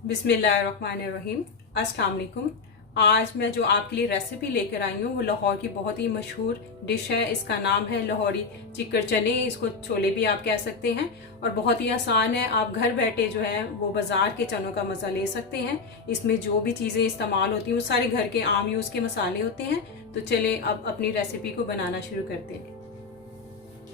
बिस्मिल्लाहिर्रहमानिर्रहीम। अस्सलाम वालेकुम। आज मैं जो आपके लिए रेसिपी लेकर आई हूँ वो लाहौर की बहुत ही मशहूर डिश है। इसका नाम है लाहौरी चिकन चने, इसको छोले भी आप कह सकते हैं, और बहुत ही आसान है। आप घर बैठे जो है वो बाज़ार के चनों का मज़ा ले सकते हैं। इसमें जो भी चीज़ें इस्तेमाल होती हैं वो सारे घर के आम यूज़ के मसाले होते हैं। तो चले अब अपनी रेसिपी को बनाना शुरू करते हैं।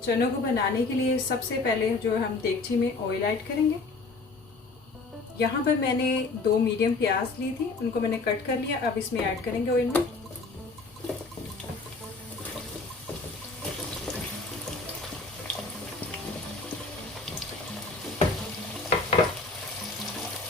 चनों को बनाने के लिए सबसे पहले जो हम देगची में ऑयल ऐड करेंगे। यहाँ पर मैंने 2 मीडियम प्याज ली थी, उनको मैंने कट कर लिया। अब इसमें ऐड करेंगे ऑयल में।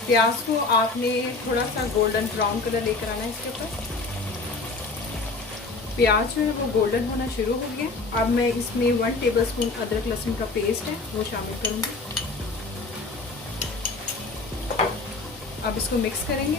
प्याज को आपने थोड़ा सा गोल्डन ब्राउन कलर लेकर आना है इसके ऊपर। प्याज जो है वो गोल्डन होना शुरू हो गया। अब मैं इसमें 1 टेबलस्पून अदरक लहसुन का पेस्ट है वो शामिल करूँगी। अब इसको मिक्स करेंगे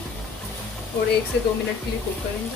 और 1 से 2 मिनट के लिए कुक करेंगे।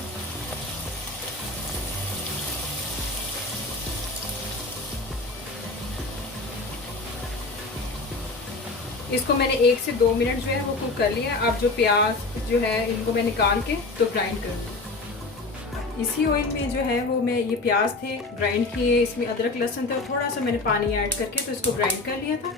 इसको मैंने 1 से 2 मिनट जो है वो कुक कर लिया। अब जो प्याज जो है इनको मैं निकाल के तो ग्राइंड करूँगी। इसी ऑयल में जो है वो मैं ये प्याज थे ग्राइंड किए, इसमें अदरक लहसुन थे और थोड़ा सा मैंने पानी ऐड करके तो इसको ग्राइंड कर लिया था।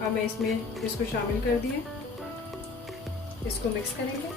अब मैं इसमें इसको शामिल कर दिए, इसको मिक्स करेंगे।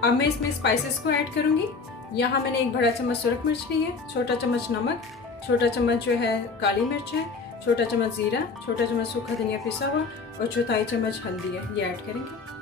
अब मैं इसमें स्पाइसेस को ऐड करूंगी। यहाँ मैंने 1 बड़ा चम्मच सुरख मिर्च ली है, छोटा चम्मच नमक, छोटा चम्मच जो है काली मिर्च है, छोटा चम्मच जीरा, छोटा चम्मच सूखा धनिया पिसा हुआ और चौथाई चम्मच हल्दी है, ये ऐड करेंगे।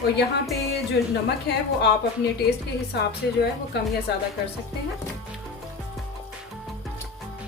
और यहाँ पे जो नमक है वो आप अपने टेस्ट के हिसाब से जो है वो कम या ज़्यादा कर सकते हैं।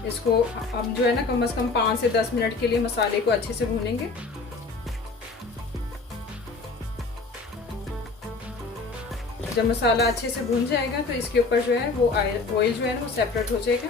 इसको अब जो है ना कम से कम 5 से 10 मिनट के लिए मसाले को अच्छे से भूनेंगे। जब मसाला अच्छे से भून जाएगा तो इसके ऊपर जो है वो ऑयल जो है ना वो सेपरेट हो जाएगा।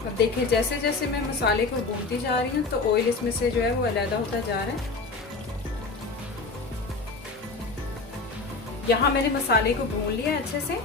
अब देखिए जैसे जैसे मैं मसाले को भूनती जा रही हूँ तो ऑयल इसमें से जो है वो अलग होता जा रहा है। यहाँ मैंने मसाले को भून लिया अच्छे से,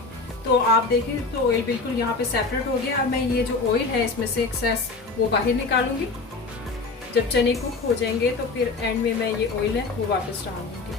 तो आप देखें तो ऑयल बिल्कुल यहाँ पे सेपरेट हो गया। अब मैं ये जो ऑयल है इसमें से एक्सेस वो बाहर निकालूंगी। जब चने कुक हो जाएंगे तो फिर एंड में मैं ये ऑयल है वो वापस डाल दूंगी।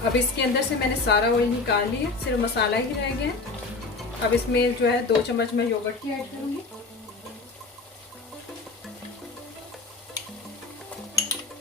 अब इसके अंदर से मैंने सारा ऑयल निकाल लिया, सिर्फ मसाला ही रह गया है। अब इसमें जो है 2 चम्मच मैं योगर्ट की ऐड करूंगी।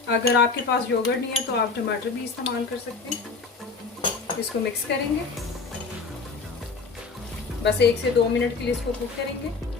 अगर आपके पास योगर्ट नहीं है तो आप टमाटर भी इस्तेमाल कर सकते हैं। इसको मिक्स करेंगे, बस 1 से 2 मिनट के लिए इसको कुक करेंगे।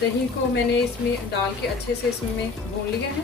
दही को मैंने इसमें डाल के अच्छे से इसमें भून लिया है।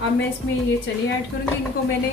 अब मैं इसमें ये चने ऐड करूँगी। इनको मैंने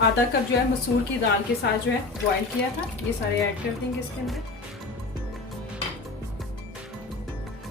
आधा कप जो है मसूर की दाल के साथ जो है बॉईल किया था, ये सारे ऐड कर देंगे इसके अंदर।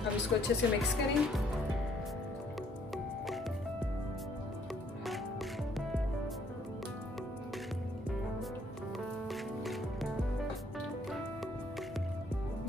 अब इसको अच्छे से मिक्स करेंगे।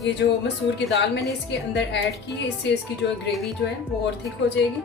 ये जो मसूर की दाल मैंने इसके अंदर ऐड की है, इससे इसकी जो ग्रेवी जो है वो और थिक हो जाएगी।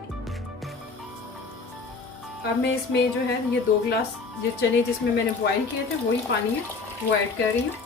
अब मैं इसमें जो है ये 2 गिलास जो चने जिसमें मैंने बॉईल किए थे वही पानी है वो ऐड कर रही हूँ।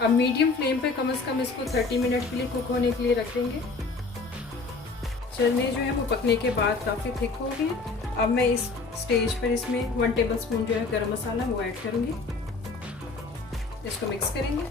अब मीडियम फ्लेम पे कम से कम इसको 30 मिनट के लिए कुक होने के लिए रख देंगे। चने जो है वो पकने के बाद काफ़ी थिक हो गए। अब मैं इस स्टेज पर इसमें 1 टेबलस्पून जो है गरम मसाला वो ऐड करूँगी। इसको मिक्स करेंगे,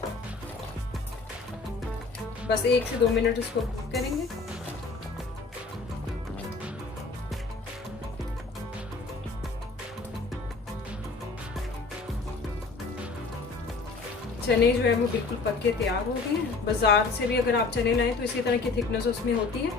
बस 1 से 2 मिनट इसको कुक करेंगे। चने जो है वो बिल्कुल पक के तैयार हो गए हैं। बाज़ार से भी अगर आप चने लाएं तो इसी तरह की थिकनेस उसमें होती है।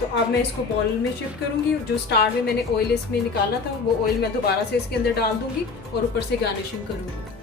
तो अब मैं इसको बाउल में शिफ्ट करूँगी। जो स्टार्ट में मैंने ऑयल इसमें निकाला था वो ऑयल मैं दोबारा से इसके अंदर डाल दूँगी और ऊपर से गार्निशिंग करूँगी।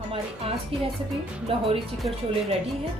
हमारी आज की recipe Lahori chicken chole ready है।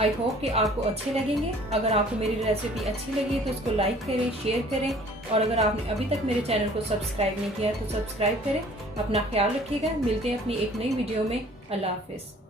आई होप कि आपको अच्छे लगेंगे। अगर आपको मेरी रेसिपी अच्छी लगी तो इसको लाइक करें, शेयर करें, और अगर आपने अभी तक मेरे चैनल को सब्सक्राइब नहीं किया है तो सब्सक्राइब करें। अपना ख्याल रखिएगा। मिलते हैं अपनी एक नई वीडियो में। अल्लाह हाफिज़।